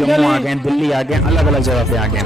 जम्मू आ गए, दिल्ली आ गए, अलग अलग जगह पे आ गए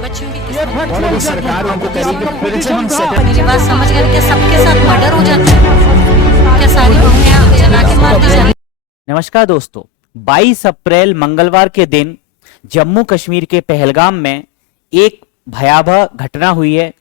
और अभी सरकार उनको कह रही है फिर से हम मेरी बात समझ गए? क्या सबके साथ मर्डर हो जाता है? क्या सारी बहुएं जला के मार दी जाती? नमस्कार दोस्तों, 22 अप्रैल मंगलवार के दिन जम्मू कश्मीर के पहलगाम में एक भयावह घटना हुई है।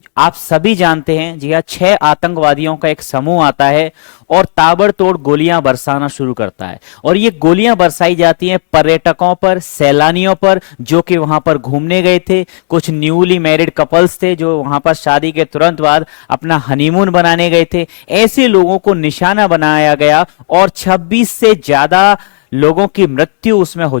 आप सभी जानते हैं, जी हाँ, 6 आतंकवादियों का एक समूह आता है और ताबड़तोड़ गोलियां बरसाना शुरू करता है। और ये गोलियां बरसाई जाती हैं पर्यटकों पर, सैलानियों पर जो कि वहां पर घूमने गए थे। कुछ न्यूली मैरिड कपल्स थे जो वहां पर शादी के तुरंत बाद अपना हनीमून बनाने गए थे। ऐसे लोगों को निशाना बनाया गया और 26 से ज्यादा लोगों की मृत्यु उसमें हो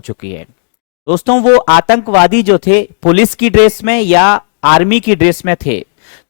चुकी है। दोस्तों, वो आतंकवादी जो थे पुलिस की ड्रेस में या आर्मी की ड्रेस में थे।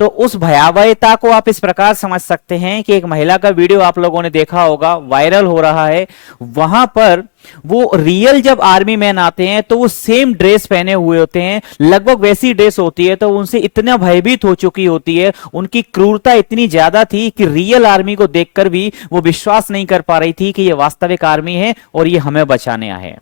तो उस भयावहता को आप इस प्रकार समझ सकते हैं कि एक महिला का वीडियो आप लोगों ने देखा होगा, वायरल हो रहा है। वहां पर वो रियल जब आर्मी मैन आते हैं तो वो सेम ड्रेस पहने हुए होते हैं, लगभग वैसी ड्रेस होती है, तो उनसे इतना भयभीत हो चुकी होती है, उनकी क्रूरता इतनी ज्यादा थी कि रियल आर्मी को देखकर भी वो विश्वास नहीं कर पा रही थी कि ये वास्तविक आर्मी है और ये हमें बचाने आए हैं।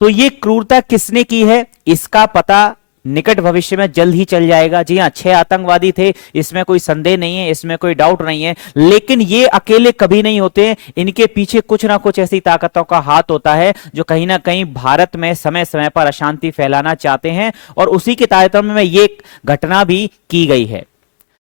तो ये क्रूरता किसने की है इसका पता निकट भविष्य में जल्द ही चल जाएगा। जी हाँ, 6 आतंकवादी थे, इसमें कोई संदेह नहीं है, इसमें कोई डाउट नहीं है। लेकिन ये अकेले कभी नहीं होते, इनके पीछे कुछ ना कुछ ऐसी ताकतों का हाथ होता है जो कहीं ना कहीं भारत में समय समय पर अशांति फैलाना चाहते हैं। और उसी के तारतम्य में ये घटना भी की गई है।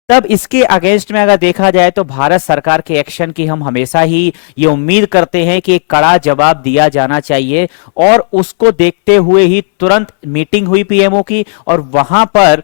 तब इसके अगेंस्ट में अगर देखा जाए तो भारत सरकार के एक्शन की हम हमेशा ही ये उम्मीद करते हैं कि एक कड़ा जवाब दिया जाना चाहिए। और उसको देखते हुए ही तुरंत मीटिंग हुई पीएमओ की और वहां पर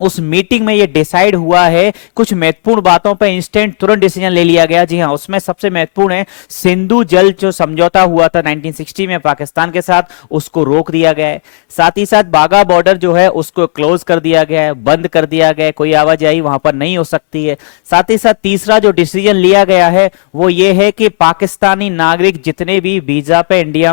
उस मीटिंग में ये डिसाइड हुआ है, कुछ महत्वपूर्ण बातों पर इंस्टेंट तुरंत डिसीजन ले लिया गया। जी हाँ, उसमें सबसे महत्वपूर्ण है सिंधु जल जो समझौता हुआ था 1960 में पाकिस्तान के साथ, उसको रोक दिया गया है। साथ ही साथ बाघा बॉर्डर जो है उसको क्लोज कर दिया गया है, बंद कर दिया गया है, कोई आवाजाही वहां पर नहीं हो सकती है। साथ ही साथ तीसरा जो डिसीजन लिया गया है वो ये है कि पाकिस्तानी नागरिक जितने भी वीजा पे इंडिया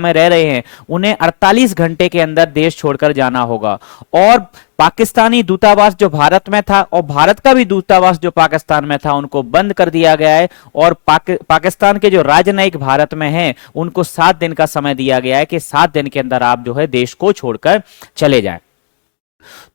में रह रहे हैं उन्हें 48 घंटे के अंदर देश छोड़कर जाना होगा। और पाकिस्तानी दूतावास जो भारत में था और भारत का भी दूतावास जो पाकिस्तान में था उनको बंद कर दिया गया है। और पाकिस्तान के जो राजनयिक भारत में हैं उनको 7 दिन का समय दिया गया है कि 7 दिन के अंदर आप जो है देश को छोड़कर चले जाएं।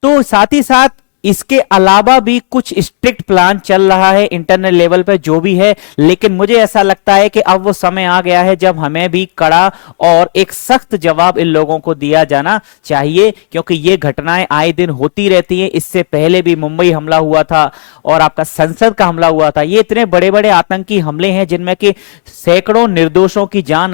तो साथ ही साथ इसके अलावा भी कुछ स्ट्रिक्ट प्लान चल रहा है इंटरनल लेवल पे जो भी है। लेकिन मुझे ऐसा लगता है कि अब वो समय आ गया है जब हमें भी कड़ा और एक सख्त जवाब इन लोगों को दिया जाना चाहिए, क्योंकि ये घटनाएं आए दिन होती रहती हैं। इससे पहले भी मुंबई हमला हुआ था और आपका संसद का हमला हुआ था। ये इतने बड़े बड़े आतंकी हमले हैं जिनमें कि सैकड़ों निर्दोषों की जान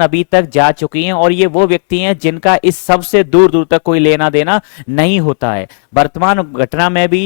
अभी तक जा चुकी है। और ये वो व्यक्ति हैं जिनका इस सबसे दूर दूर तक कोई लेना देना नहीं होता है। वर्तमान घटना में भी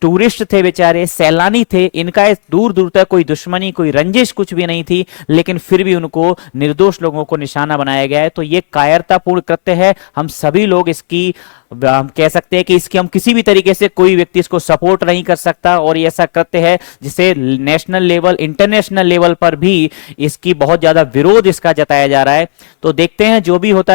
टूरिस्ट थे, बेचारे सैलानी थे, इनका दूर दूर तक कोई दुश्मनी, कोई रंजिश कुछ भी नहीं थी, लेकिन फिर भी उनको निर्दोष लोगों को निशाना बनाया गया है। तो ये कायरतापूर्ण कृत्य है। हम सभी लोग इसकी, हम कह सकते हैं कि इसकी हम किसी भी तरीके से कोई व्यक्ति इसको सपोर्ट नहीं कर सकता। और ये ऐसा कृत्य है जिसे नेशनल लेवल, इंटरनेशनल लेवल पर भी इसकी बहुत ज्यादा विरोध इसका जताया जा रहा है। तो देखते हैं जो भी होता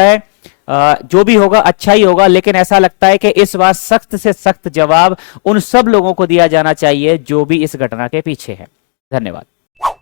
है, जो भी होगा अच्छा ही होगा। लेकिन ऐसा लगता है कि इस बार सख्त से सख्त जवाब उन सब लोगों को दिया जाना चाहिए जो भी इस घटना के पीछे है। धन्यवाद।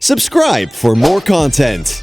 Subscribe for more content.